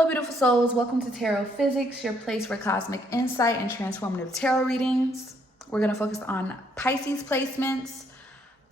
Hello, beautiful souls. Welcome to Tarot Physics, your place for cosmic insight and transformative tarot readings. We're going to focus on Pisces placements,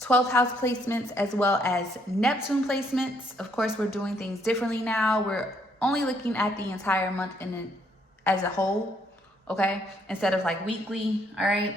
12th house placements, as well as Neptune placements. Of course, we're doing things differently now. We're only looking at the entire month as a whole, okay? Instead of like weekly, all right?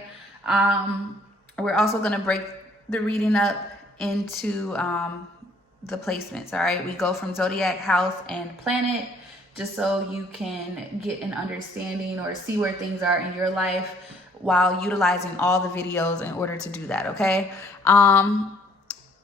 We're also going to break the reading up into the placements, all right? We go from zodiac, house, and planet, just so you can get an understanding or see where things are in your life while utilizing all the videos in order to do that, okay?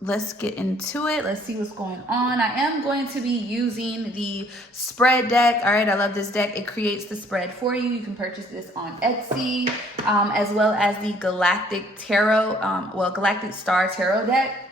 Let's get into it. Let's see what's going on. I am going to be using the spread deck. All right, I love this deck. It creates the spread for you. You can purchase this on Etsy, as well as the Galactic Tarot, Galactic Star Tarot deck.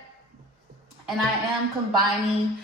And I am combining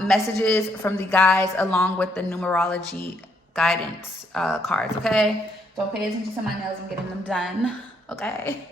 messages from the guides along with the numerology guidance cards, okay? Don't pay attention to my nails. I'm getting them done, okay?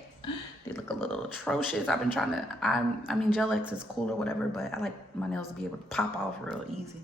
They look a little atrocious. I've been trying to, I mean, Gel X is cool or whatever, but I like my nails to be able to pop off real easy.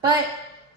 But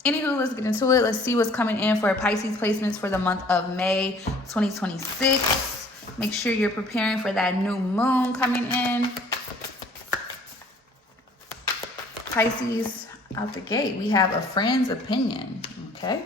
anywho, let's get into it. Let's see what's coming in for Pisces placements for the month of May 2026. Make sure you're preparing for that new moon coming in. Pisces, out the gate, we have a friend's opinion, okay?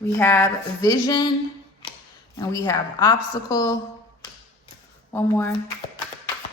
We have vision, and we have obstacle. One more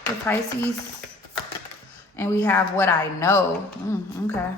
for Pisces. And we have what I know. Okay.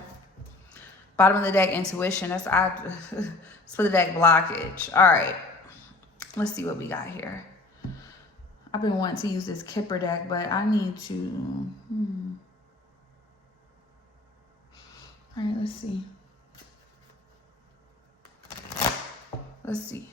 Bottom of the deck, intuition. Let's put the deck blockage. All right. Let's see what we got here. I've been wanting to use this Kipper deck, but I need to... All right, let's see. Let's see.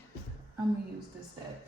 I'm going to use this deck.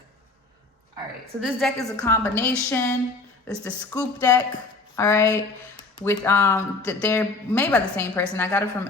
All right, so this deck is a combination. It's the Scoop deck, all right? With they're made by the same person. I got it from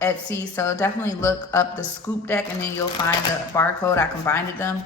Etsy, so definitely look up the Scoop deck, and then you'll find the barcode. I combined them.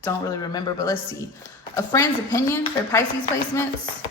Don't really remember, but let's see. A friend's opinion for Pisces placements.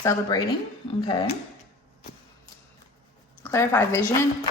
Celebrating, okay. Clarify vision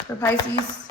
for Pisces.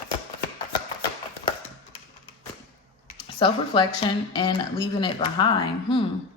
Self-reflection and leaving it behind.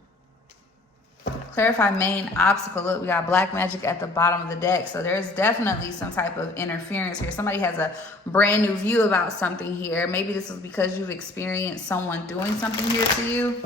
Clarify main obstacle. Look, we got black magic at the bottom of the deck. So there's definitely some type of interference here. Somebody has a brand new view about something here. Maybe this is because you've experienced someone doing something here to you.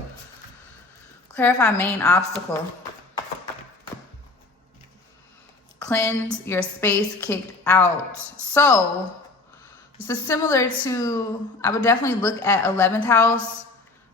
Clarify main obstacle. Cleanse your space, kicked out. So this is similar to, I would definitely look at 11th house,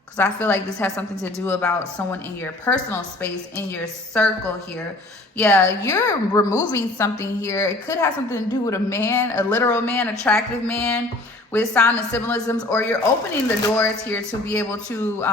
because I feel like this has something to do about someone in your personal space, in your circle here. Yeah, you're removing something here. It could have something to do with a man, a literal man, attractive man with sign and symbolisms, or you're opening the doors here to be able to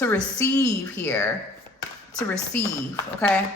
receive here, okay?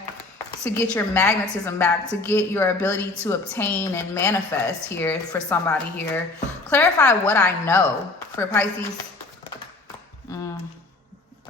To get your magnetism back, to get your ability to obtain and manifest here for somebody here. Clarify what I know for Pisces.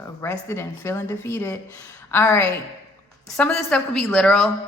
Arrested and feeling defeated. All right. Some of this stuff could be literal.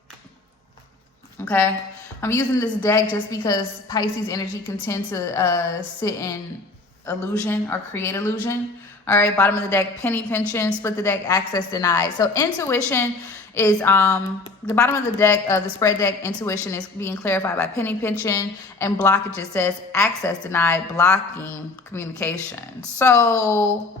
Okay. I'm using this deck just because Pisces energy can tend to sit in illusion or create illusion. All right. Bottom of the deck, penny pinching, split the deck, access denied. So intuition is the bottom of the deck, the spread deck. Intuition is being clarified by penny pinching, and blockage, it says access denied, blocking communication. So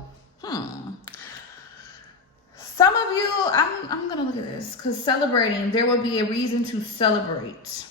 some of you, I'm gonna look at this, because celebrating, there will be a reason to celebrate.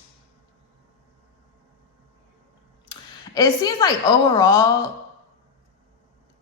It seems like overall,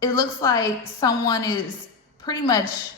it looks like someone is pretty much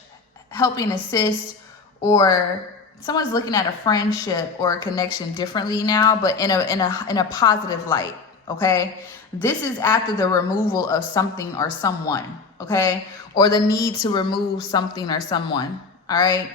helping assist, or someone's looking at a friendship or a connection differently now, but in a positive light, okay? This is after the removal of something or someone, okay? Or the need to remove something or someone, all right?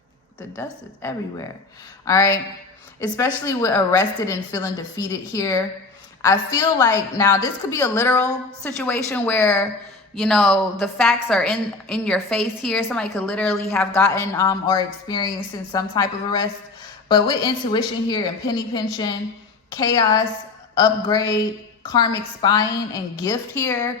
The dust is everywhere, all right? Especially with arrested and feeling defeated here. I feel like now this could be a literal situation where, you know, the facts are in your face here. Somebody could literally have gotten or experienced in some type of arrest. But with intuition here and penny pinching, chaos, upgrade, karmic spying, and gift here,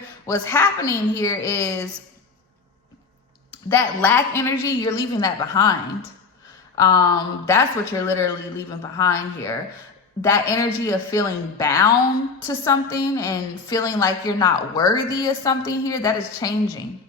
what's happening here is that lack energy, you're leaving that behind. That's what you're literally leaving behind here. That energy of feeling bound to something and feeling like you're not worthy of something here, that is changing.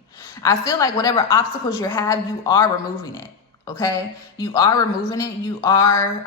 I feel like whatever obstacles you have, you are removing it. Okay? You are removing it. You are,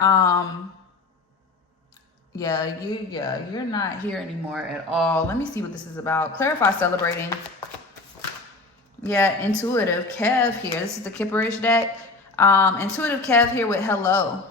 you're not here anymore at all. Let me see what this is about. Clarify celebrating. Yeah, intuitive Kev here. This is the Kipperish deck. Intuitive Kev here with hello.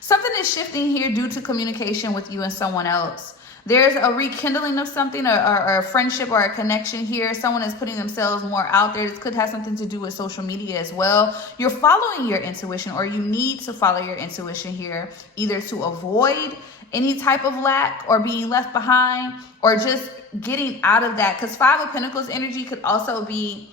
Something is shifting here due to communication with you and someone else. There's a rekindling of something, or a friendship or a connection here. Someone is putting themselves more out there. This could have something to do with social media as well. You're following your intuition, or you need to follow your intuition here, either to avoid any type of lack or being left behind, or just getting out of that. Because Five of Pentacles energy could also be,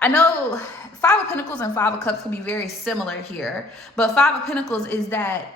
I know Five of Pentacles and Five of Cups can be very similar here, but Five of Pentacles is that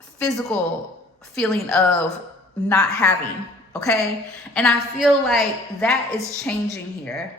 physical feeling of not having, okay? And I feel like that is changing here.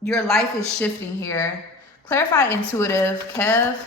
Your life is shifting here. Clarify intuitive, Kev.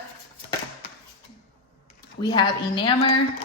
We have Enamor.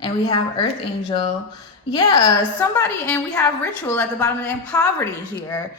And we have Earth Angel. Yeah, somebody, and we have Ritual at the bottom, and Poverty here.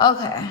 Okay.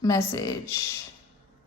Message.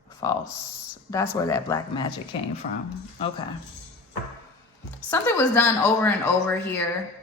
False. That's where that black magic came from. Okay. Something was done over and over here.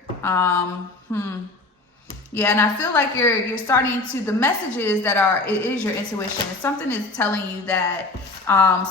Yeah, and I feel like you're starting to, the messages that are, it is your intuition. Something is telling you that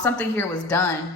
something here was done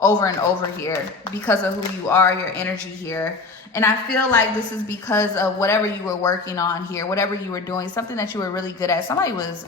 over and over here because of who you are, your energy here. And I feel like this is because of whatever you were working on here, whatever you were doing, something that you were really good at. Somebody was,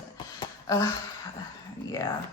yeah.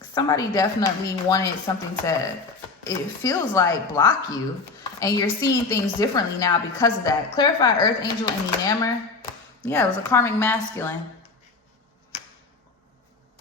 Somebody definitely wanted something to, it feels like, block you. And you're seeing things differently now because of that. Clarify Earth Angel and Enamor. Yeah, it was a karmic masculine.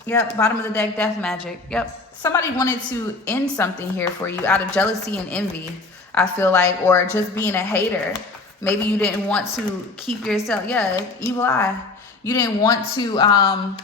Yep, bottom of the deck, Death Magic. Yep. Somebody wanted to end something here for you out of jealousy and envy, I feel like, or just being a hater. Maybe you didn't want to keep yourself, yeah, evil eye. You didn't want to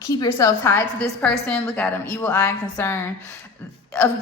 keep yourself tied to this person. Look at him, evil eye and concern.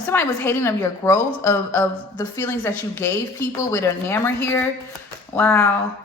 Somebody was hating of your growth, of the feelings that you gave people with Enamor here. Wow.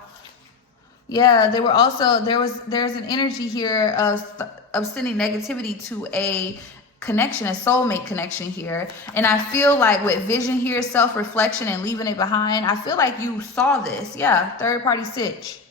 Yeah, they were also, there's an energy here of sending negativity to a connection, a soulmate connection here. And I feel like with vision here, self-reflection and leaving it behind, I feel like you saw this. Yeah, third party sitch.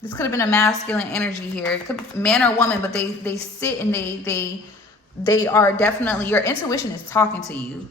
This could have been a masculine energy here. It could be man or woman, but they sit and they are definitely, your intuition is talking to you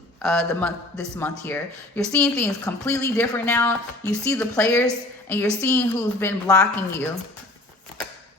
this month here. You're seeing things completely different now. You see the players and you're seeing who's been blocking you.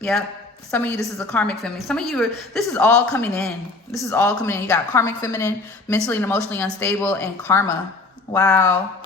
Yep. Some of you, this is a karmic feminine. Some of you, this is all coming in. This is all coming in. You got karmic feminine, mentally and emotionally unstable, and karma. Wow.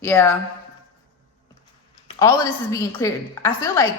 Yeah. All of this is being cleared. I feel like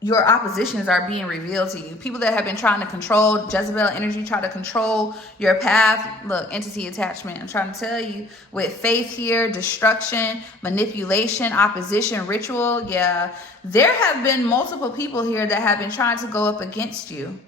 your oppositions are being revealed to you. People that have been trying to control, Jezebel energy, try to control your path. Look, entity attachment. I'm trying to tell you, with faith here, destruction, manipulation, opposition, ritual. Yeah, there have been multiple people here that have been trying to go up against you.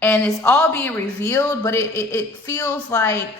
And it's all being revealed, but it feels like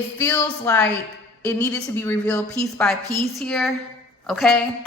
it needed to be revealed piece by piece here. Okay,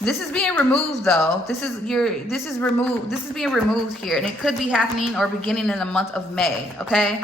this is being removed though. This is being removed here, and it could be happening or beginning in the month of May. Okay,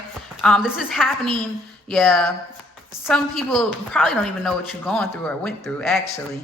this is happening. Yeah, some people probably don't even know what you're going through or went through. Actually,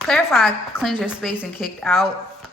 clarify, cleanse your space and kicked out.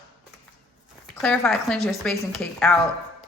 Clarify, cleanse your space and kicked out.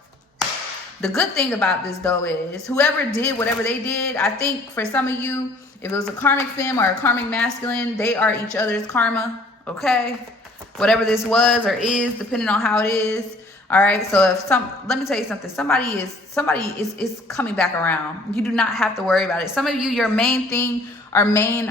The good thing about this though is whoever did whatever they did, I think for some of you, if it was a karmic femme or a karmic masculine, they are each other's karma, okay? Whatever this was or is, depending on how it is. All right, so let me tell you something. Somebody is coming back around. You do not have to worry about it. Some of you, your main thing or main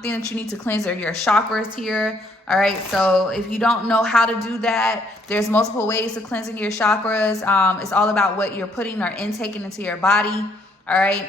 thing that you need to cleanse are your chakras here. All right, so if you don't know how to do that, there's multiple ways to cleansing your chakras. It's all about what you're putting or intaking into your body. All right,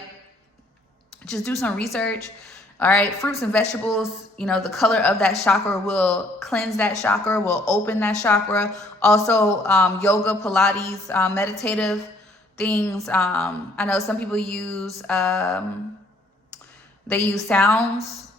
just do some research. All right, fruits and vegetables, you know, the color of that chakra will cleanse that chakra, will open that chakra. Also, yoga, Pilates, meditative things. I know some people use, they use sounds.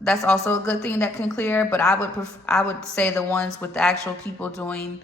That's also a good thing that can clear, but I would say the ones with the actual people doing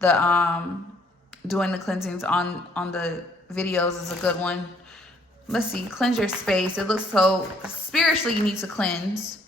the cleansings on the videos is a good one. Let's see, cleanse your space. It looks so spiritually you need to cleanse.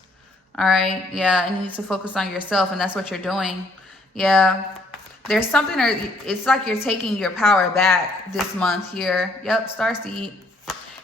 All right, yeah, and you need to focus on yourself, and that's what you're doing. Yeah, there's something, or it's like you're taking your power back this month here. Yep, starseed.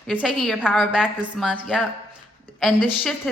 You're taking your power back this month. Yep. And this shift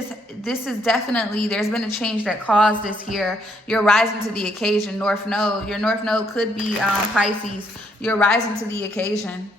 this is definitely, there's been a change that caused this here. You're rising to the occasion, North Node. Your North Node could be Pisces. You're rising to the occasion.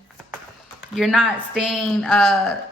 You're not staying, yeah.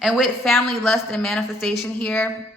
And with family, lust, and manifestation here,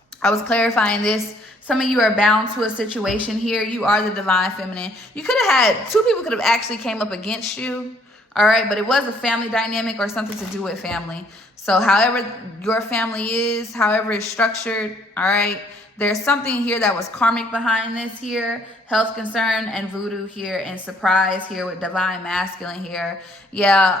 I was clarifying this. Some of you are bound to a situation here. You are the divine feminine. You could have had, two people could have actually came up against you. All right, but it was a family dynamic or something to do with family. So however your family is, however it's structured, all right, there's something here that was karmic behind this here. Health concern and voodoo here, and surprise here with divine masculine here. Yeah,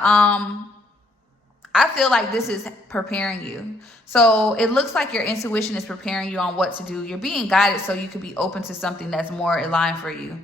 I feel like this is preparing you. So it looks like your intuition is preparing you on what to do. You're being guided so you could be open to something that's more aligned for you.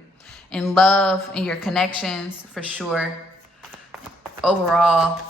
In love, in your connections, for sure. Overall,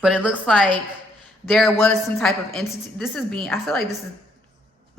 but it looks like there was some type of entity. This is being, I feel like this is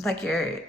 like I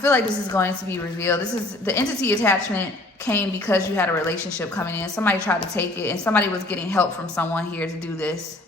feel like this is going to be revealed. This is the entity attachment came because you had a relationship coming in. Somebody tried to take it, and somebody was getting help from someone here to do this.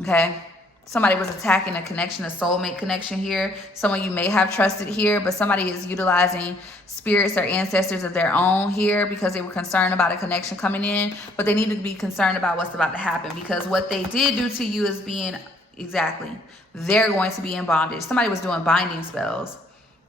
Okay. Somebody was attacking a connection, a soulmate connection here. Someone you may have trusted here, but somebody is utilizing spirits or ancestors of their own here because they were concerned about a connection coming in, but they need to be concerned about what's about to happen, because what they did do to you is being, exactly, they're going to be in bondage. Somebody was doing binding spells.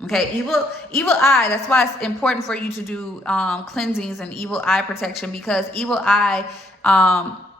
Okay, evil eye. That's why it's important for you to do cleansings and evil eye protection, because evil eye,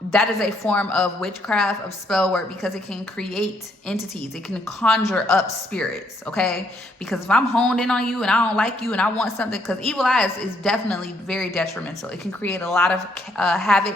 that is a form of witchcraft, of spell work, because it can create entities. It can conjure up spirits, okay? Because if I'm honed in on you and I don't like you and I want something, because evil eye is definitely very detrimental. It can create a lot of havoc,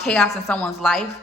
chaos in someone's life,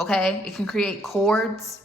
okay? It can create cords.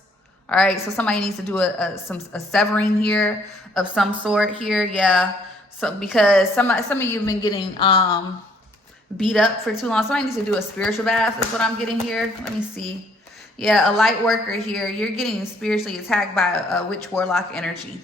All right, so somebody needs to do a severing here of some sort here, yeah. So because some of you have been getting beat up for too long. Somebody needs to do a spiritual bath is what I'm getting here. Let me see. Yeah, a light worker here. You're getting spiritually attacked by a witch warlock energy.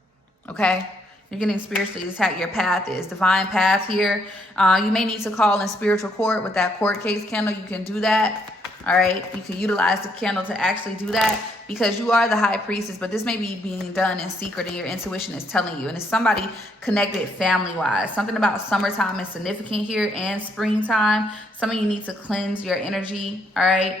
Okay, you're getting spiritually attacked. Your path is divine path here. You may need to call in spiritual court with that court case candle. You can do that. All right, you can utilize the candle to actually do that, because you are the high priestess, but this may be being done in secret and your intuition is telling you. And it's somebody connected family-wise. Something about summertime is significant here, and springtime. Some of you need to cleanse your energy, all right?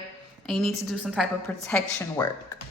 And you need to do some type of protection work.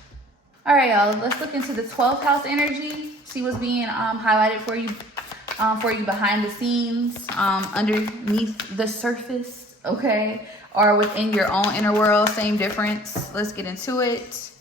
All right, y'all, let's look into the 12th house energy. See what's being highlighted for you behind the scenes, underneath the surface, okay? Or within your own inner world, same difference. Let's get into it.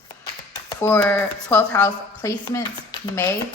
For 12th house placements, May,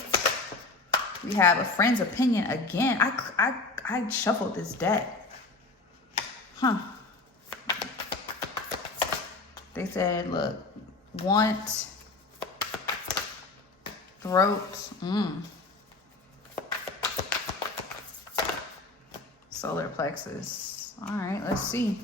we have a friend's opinion again. I shuffled this deck. Huh. They said, look, want, throat, solar plexus. All right, let's see.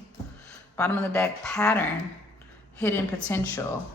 Bottom of the deck, pattern, hidden potential.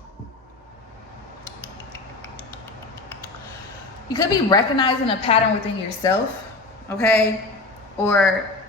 You could be recognizing a pattern within yourself, okay? Or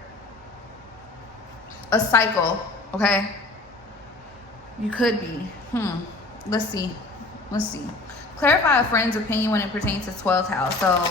a cycle, okay? You could be. Let's see. Clarify a friend's opinion when it pertains to 12th house. So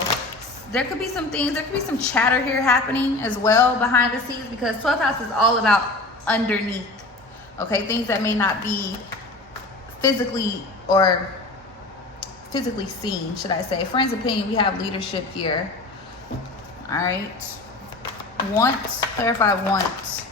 there could be some things, there could be some chatter here happening as well behind the scenes, because 12th house is all about underneath, okay? Things that may not be physically seen, should I say. Friend's opinion, we have leadership here. All right. Want, clarify want.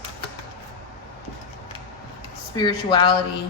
Spirituality.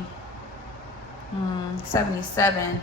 77.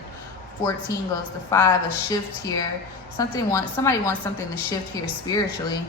14 goes to 5. A shift here. Somebody wants something to shift here spiritually.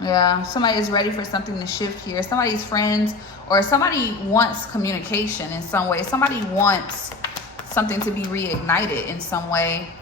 Yeah, somebody is ready for something to shift here. Somebody's friends, or somebody wants communication in some way. Somebody wants something to be reignited in some way,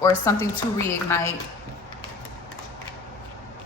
or something to reignite.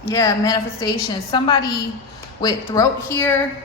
Yeah, manifestation. Somebody with throat here.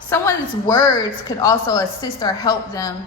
Someone's words could also assist or help them.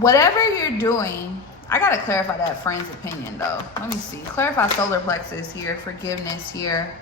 Whatever you're doing, I gotta clarify that friend's opinion though. Let me see. Clarify solar plexus here. Forgiveness here.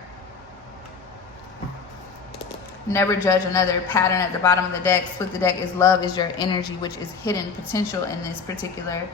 Never judge another. Pattern at the bottom of the deck. Split the deck is love is your energy, which is hidden potential in this particular,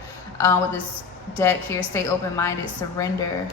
with this deck here. Stay open-minded. Surrender.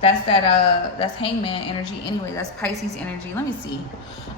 That's hangman energy anyway. That's Pisces energy. Let me see.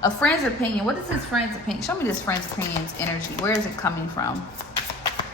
A friend's opinion. What is this friend's opinion? Show me this friend's opinion's energy. Where is it coming from?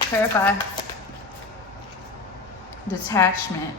Clarify. Detachment.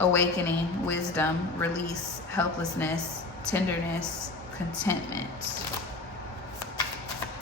Awakening. Wisdom. Release. Helplessness. Tenderness. Contentment.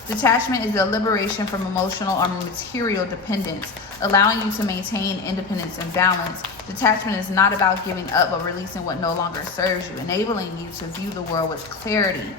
Detachment is the liberation from emotional or material dependence, allowing you to maintain independence and balance. Detachment is not about giving up, but releasing what no longer serves you, enabling you to view the world with clarity,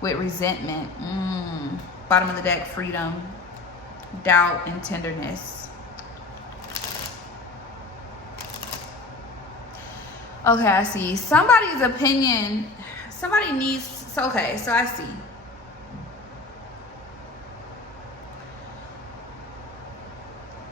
with resentment. Bottom of the deck, freedom, doubt, and tenderness. Okay, I see. Somebody's opinion, somebody needs, so I see.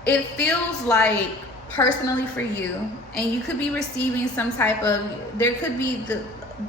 It feels like personally for you, and you could be receiving some type of, there could be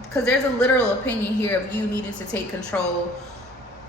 because there's a literal opinion here of you needing to take control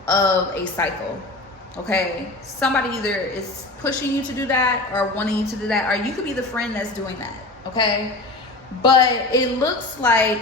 of a cycle. Okay, somebody either is pushing you to do that or wanting you to do that, or you could be the friend that's doing that. Okay, but it looks like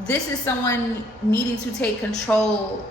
this is someone needing to take control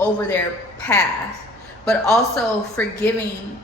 over their path, but also forgiving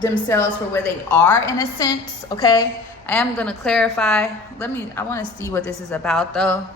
themselves for where they are in a sense. Okay, I am going to clarify. I want to see what this is about though.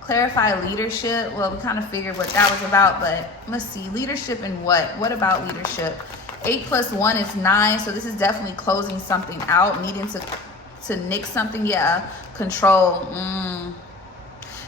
Clarify leadership. Well, we kind of figured what that was about, but let's see. Leadership and what about leadership? 8 + 1 is 9, so this is definitely closing something out, needing to nix something. Yeah, control.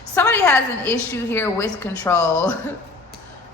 Somebody has an issue here with control.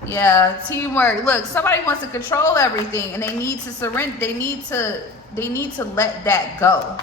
Yeah, teamwork. Look, somebody wants to control everything, and they need to surrender. They need to let that go.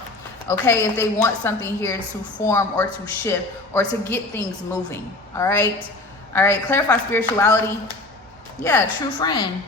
Okay, if they want something here to form or to shift or to get things moving. All right. Clarify spirituality. Yeah, true friend.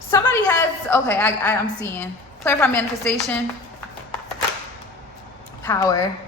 Somebody has. Okay, I'm seeing. Clarify manifestation. Power.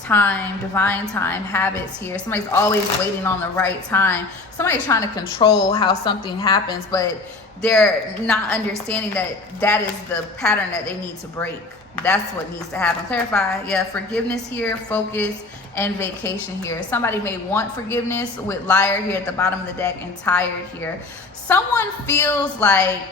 Time, divine time, habits here. Somebody's always waiting on the right time. Somebody's trying to control how something happens, but they're not understanding that is the pattern that they need to break. That's what needs to happen. Clarify. Yeah, forgiveness here, focus, and vacation here. Somebody may want forgiveness with liar here at the bottom of the deck and tired here. Someone feels like,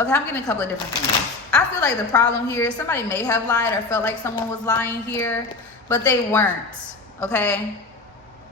okay, I'm getting a couple of different things. I feel like the problem here is somebody may have lied or felt like someone was lying here, but they weren't. Okay,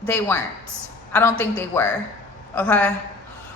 they weren't. I don't think they were. Okay,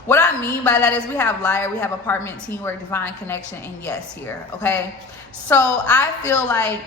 what I mean by that is we have liar, we have apartment, teamwork, divine connection, and yes here. Okay, so I feel like,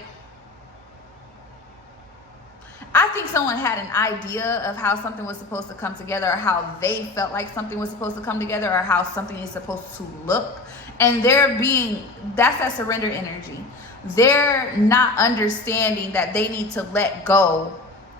I think someone had an idea of how something was supposed to come together, or how they felt like something was supposed to come together, or how something is supposed to look. And that's that surrender energy. They're not understanding that they need to let go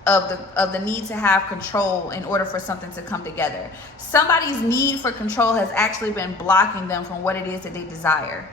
of the need to have control in order for something to come together. Somebody's need for control has actually been blocking them from what it is that they desire.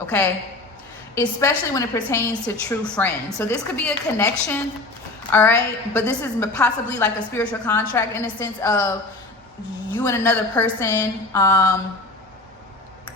Okay? Especially when it pertains to true friends. So this could be a connection. All right, but this is possibly like a spiritual contract in the sense of you and another person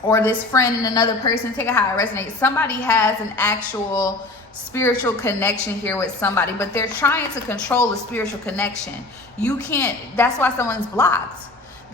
or this friend and another person, take it how it resonates. Somebody has an actual spiritual connection here with somebody, but they're trying to control the spiritual connection. You can't, that's why someone's blocked.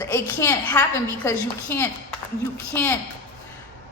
It can't happen because you can't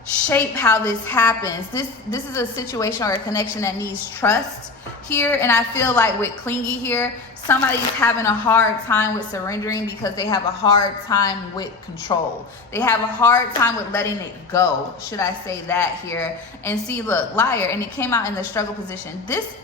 shape how this happens. This is a situation or a connection that needs trust here. And I feel like with clingy here, somebody's having a hard time with surrendering because they have a hard time with control. They have a hard time with letting it go, should I say that here. And see, look, liar, and it came out in the struggle position. This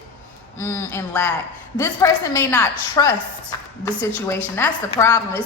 and lack. This person may not trust the situation. That's the problem.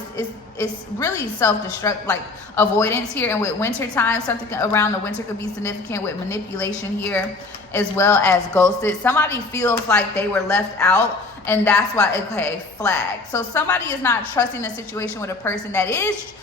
It's really self-destruct, like avoidance here. And with winter time, something around the winter could be significant with manipulation here, as well as ghosted. Somebody feels like they were left out, and that's why, okay, flag. So somebody is not trusting a situation with a person that is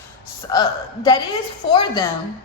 for them,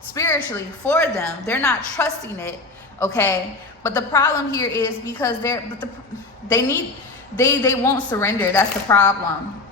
spiritually for them. They're not trusting it, okay? But the problem here is because they won't surrender. That's the problem.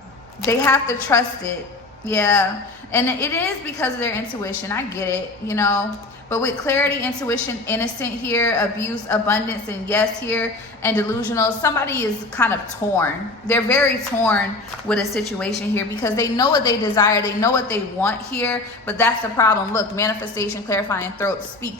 They have to trust it. Yeah. And it is because of their intuition. I get it, you know. But with clarity, intuition, innocent here, abuse, abundance, and yes here, and delusional, somebody is kind of torn. They're very torn with a situation here because they know what they desire. They know what they want here. But that's the problem. Look, manifestation, clarifying, throat, speak.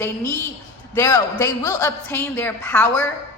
They will obtain their power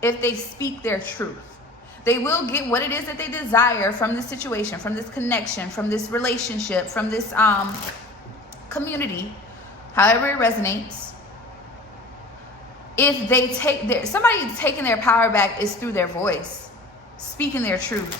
if they speak their truth. They will get what it is that they desire from this situation, from this connection, from this relationship, from this community, however it resonates. If they take somebody taking their power back is through their voice, speaking their truth.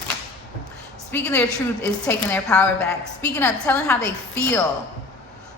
Speaking their truth is taking their power back. Speaking up, telling how they feel.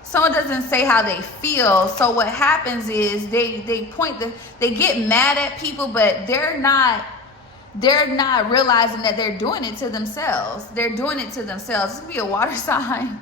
Someone doesn't say how they feel, so what happens is they get mad at people, but they're not realizing that they're doing it to themselves. They're doing it to themselves. This could be a water sign.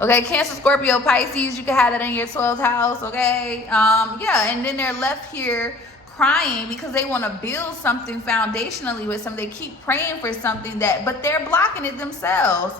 Okay, Cancer, Scorpio, Pisces, you can have that in your 12th house, okay? Yeah, and then they're left here crying because they want to build something foundationally with something. They keep praying for something but they're blocking it themselves.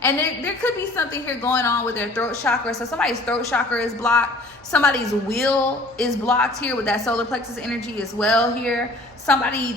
And there could be something here going on with their throat chakra. So somebody's throat chakra is blocked. Somebody's will is blocked here with that solar plexus energy as well here. They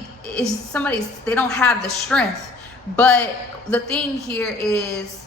don't have the strength. But the thing here is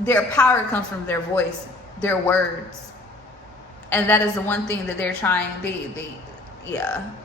their power comes from their voice, their words. And that is the one thing that they're trying,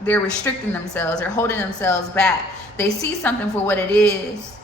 they're restricting themselves. They're holding themselves back. They see something for what it is.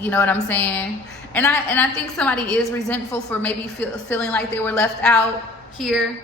You know what I'm saying? And I think somebody is resentful for maybe feeling like they were left out here.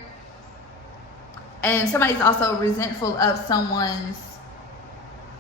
And somebody's also resentful of someone's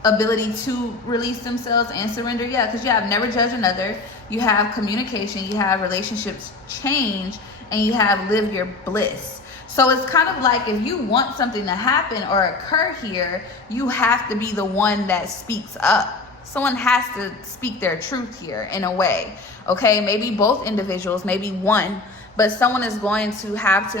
ability to release themselves and surrender. Yeah, because you have never judge another. You have communication. You have relationships change. And you have live your bliss. So it's kind of like if you want something to happen or occur here, you have to be the one that speaks up. Someone has to speak their truth here in a way, okay? Maybe both individuals, maybe one, but someone is going to have to,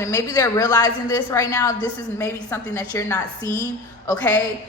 and maybe they're realizing this right now. This is maybe something that you're not seeing, okay?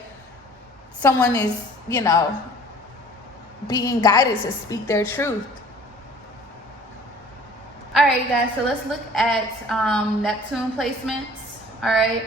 Someone is, being guided to speak their truth. All right, guys, so let's look at Neptune placements, all right?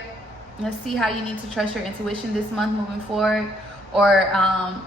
Let's see how you need to trust your intuition this month moving forward, or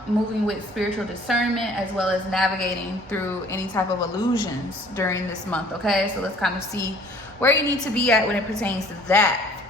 moving with spiritual discernment, as well as navigating through any type of illusions during this month, okay? So let's kind of see where you need to be at when it pertains to that.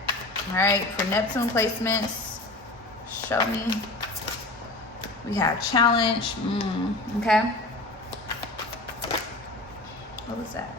All right, for Neptune placements, show me. We have challenge, okay? What was that?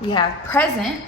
We have present.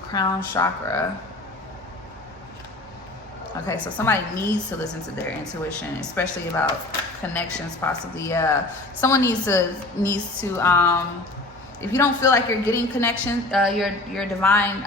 Crown chakra. Okay, so somebody needs to listen to their intuition, especially about connections, possibly. Someone needs to if you don't feel like you're getting connection, your divine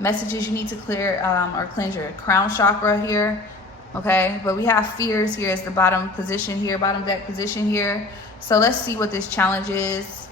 messages, you need to clear or cleanse your crown chakra here. Okay, but we have fears here as the bottom position here, bottom deck position here. So let's see what this challenge is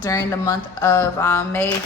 during the month of May.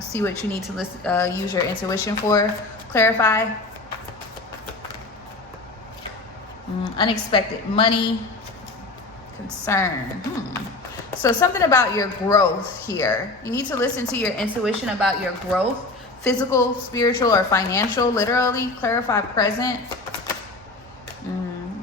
See what you need to use your intuition for. Clarify. Unexpected money. Concern. So something about your growth here. You need to listen to your intuition about your growth. Physical, spiritual, or financial. Literally. Clarify present.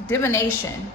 Divination.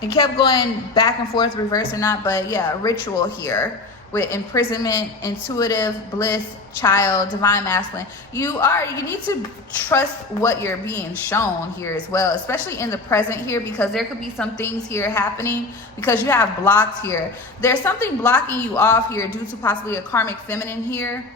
It kept going back and forth, reverse or not, but yeah, ritual here with imprisonment, intuitive, bliss, child, divine masculine. You need to trust what you're being shown here as well, especially in the present here, because there could be some things here happening because you have blocks here. There's something blocking you off here due to possibly a karmic feminine here,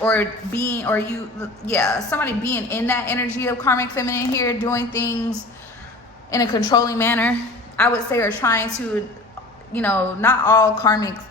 or somebody being in that energy of karmic feminine here, doing things in a controlling manner, I would say, or trying to, not all karmics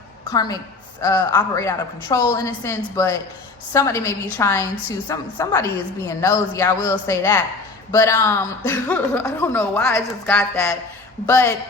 operate out of control in a sense, but somebody may be trying to, somebody is being nosy, I will say that, but I don't know why I just got that. But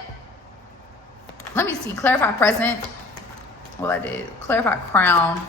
let me see. Clarify present. Well, I did. Clarify crown.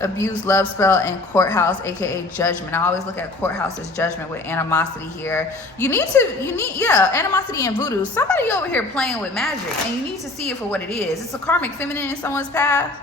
Abuse, love spell, and courthouse, aka judgment. I always look at courthouse as judgment with animosity here. Animosity and voodoo. Somebody over here playing with magic, and you need to see it for what it is. It's a karmic feminine in someone's path.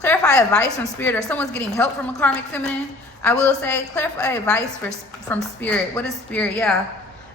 Clarify advice from spirit, or someone's getting help from a karmic feminine. I will say, clarify advice from spirit. What is spirit?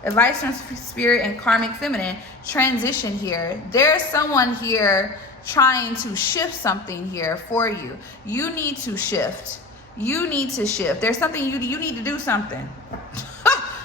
Advice from spirit and karmic feminine. Transition here. There's someone here trying to shift something here for you. You need to shift. There's something you need to do something.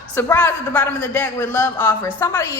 Surprise at the bottom of the deck with love offers. Somebody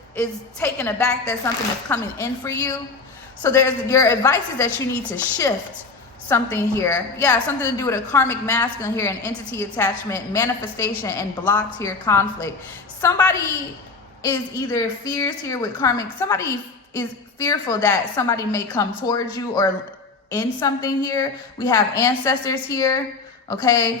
is taken aback that something is coming in for you. So your advice is that you need to shift something here. Something to do with a karmic masculine here, an entity attachment, manifestation, and blocked here conflict. Somebody is either fears here with karmic. Somebody is fearful that somebody may come towards you or in something here. We have ancestors here. Okay,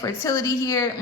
fertility here.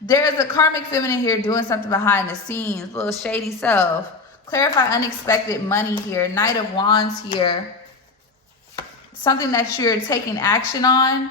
There's a karmic feminine here doing something behind the scenes, little shady self. Clarify unexpected money here. Knight of Wands here. Something that you're taking action on.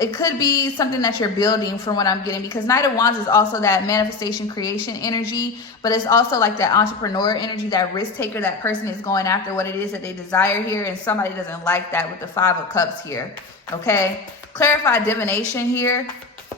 It could be something that you're building, from what I'm getting, because Knight of Wands is also that manifestation creation energy, but it's also like that entrepreneur energy, that risk taker. That person is going after what it is that they desire here, and somebody doesn't like that with the Five of Cups here. Okay, clarify divination here.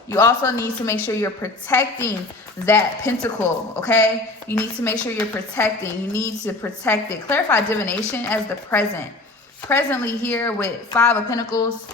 You also need to make sure you're protecting that pentacle. Okay, you need to make sure you're protecting. You need to protect it. Clarify divination as the present. Presently here with Five of Pentacles,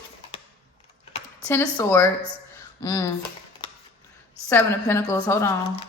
Ten of Swords, Seven of Pentacles, hold on,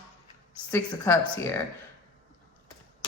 Six of Cups here,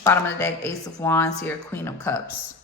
bottom of the deck, Ace of Wands here, Queen of Cups.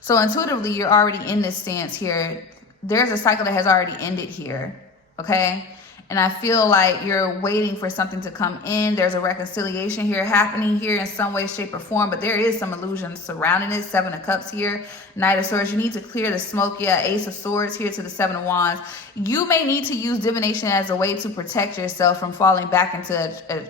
So intuitively, you're already in this stance here. There's a cycle that has already ended here, okay? And I feel like you're waiting for something to come in. There's a reconciliation here happening here in some way, shape, or form, but there is some illusion surrounding it. Seven of Cups here, Knight of Swords. You need to clear the smoke. Ace of Swords here to the Seven of Wands. You may need to use divination as a way to protect yourself from falling back into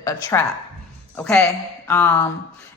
a trap, okay?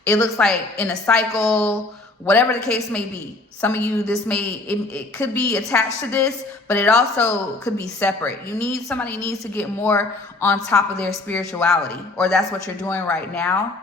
It looks like in a cycle, whatever the case may be. Some of you, it could be attached to this, but it also could be separate. Somebody needs to get more on top of their spirituality, or that's what you're doing right now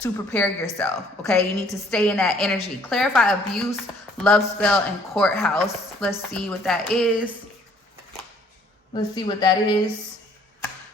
to prepare yourself, okay? You need to stay in that energy. Clarify abuse, love spell, and courthouse. Let's see what that is.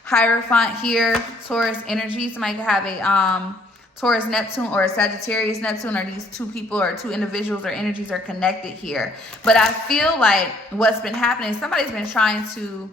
Hierophant here, Taurus energy. Somebody could have a Taurus Neptune or a Sagittarius Neptune, or these two people or two individuals or energies are connected here. But I feel like what's been happening, somebody's been trying to,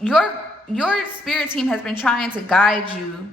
your spirit team has been trying to guide you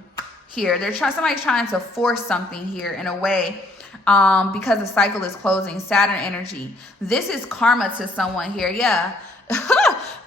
here. Somebody's trying to force something here in a way, because the cycle is closing. Saturn energy. This is karma to someone here.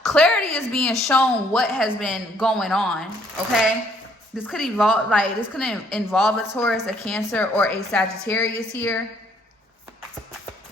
Clarity is being shown what has been going on, okay? This could involve a Taurus, a Cancer, or a Sagittarius here.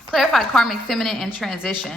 Clarify karmic feminine and transition.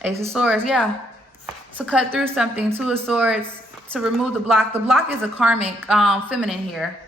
Ace of Swords, to cut through something. Two of Swords, to remove the block. The block is a karmic feminine here,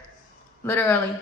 literally.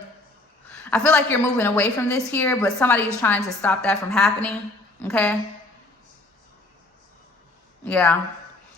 I feel like you're moving away from this here, but somebody is trying to stop that from happening, okay? Yeah.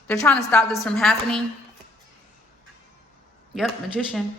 They're trying to stop this from happening. Yep, Magician.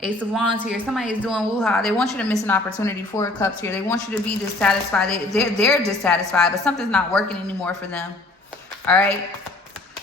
Ace of Wands here. Somebody is doing woo-ha. They want you to miss an opportunity. Four of Cups here. They want you to be dissatisfied. They're dissatisfied, but something's not working anymore for them. All right?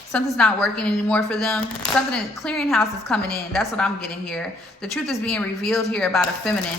Something's not working anymore for them. Something in clearinghouse is coming in. That's what I'm getting here. The truth is being revealed here about a feminine.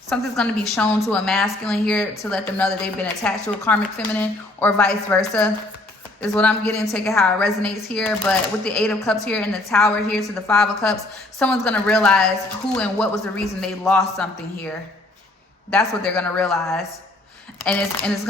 Something's going to be shown to a masculine here to let them know that they've been attached to a karmic feminine, or vice versa. Is what I'm getting. Take it how it resonates here. But with the Eight of Cups here and the Tower here to the Five of Cups, someone's going to realize who and what was the reason they lost something here. That's what they're going to realize. And it's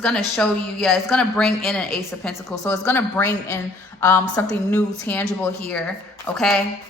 gonna show you, yeah, it's gonna bring in an Ace of Pentacles. So it's gonna bring in something new, tangible here. Okay,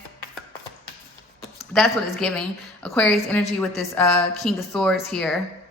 that's what it's giving. Aquarius energy with this King of Swords here.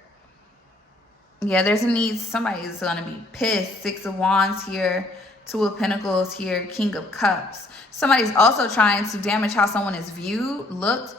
Yeah, there's a need. Somebody's gonna be pissed. Six of Wands here, Two of Pentacles here, King of Cups. Somebody's also trying to damage how someone is viewed, looked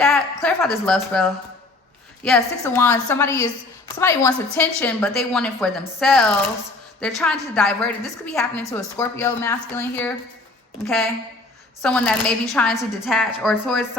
at. Clarify this love spell. Yeah, Six of Wands. Somebody wants attention, but they want it for themselves. They're trying to divert it. This could be happening to a Scorpio masculine here. Okay, someone that may be trying to detach, or towards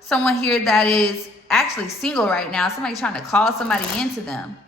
someone here that is actually single right now. Somebody trying to call somebody into them,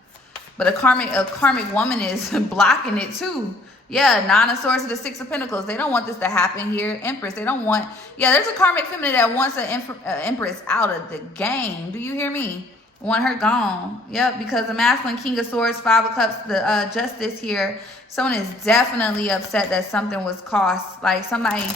but a karmic woman is blocking it too. Yeah, Nine of Swords to the Six of Pentacles. They don't want this to happen here. Empress, they don't want. Yeah, there's a karmic feminine that wants an Empress out of the game. Do you hear me? Want her gone. Yep, because the masculine King of Swords, Five of Cups, the Justice here. Someone is definitely upset that something was cost. Like something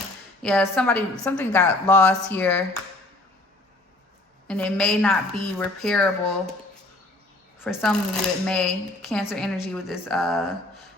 got lost here. And it may not be repairable. For some of you, it may. Cancer energy with this,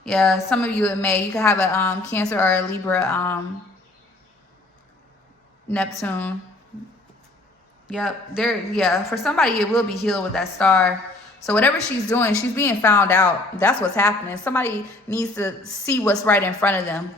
yeah, some of you it may. You could have a Cancer or a Libra Neptune. Yep, yeah, for somebody it will be healed with that star. So whatever she's doing, she's being found out. That's what's happening. Somebody needs to see what's right in front of them.